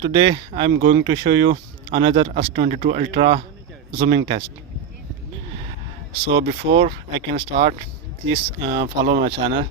Today I'm going to show you another s22 ultra zooming test. So before I can start, please follow my channel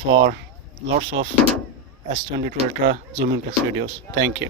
for lots of s22 ultra zooming test videos. Thank you.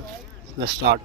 Let's start.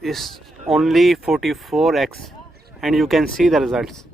It's only 44x and you can see the results.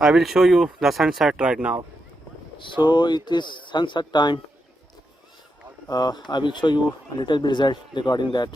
I will show you the sunset right now. So it is sunset time. I will show you a little bit result regarding that.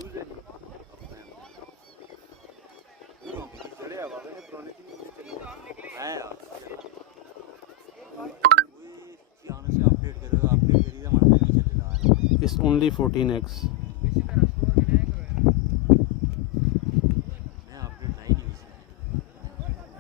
It's only 14x.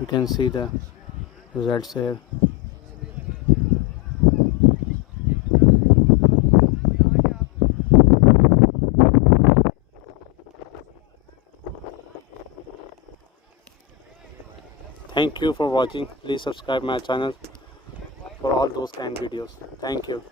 You can see the results here. Thank you for watching. Please subscribe my channel for all those kind videos. Thank you.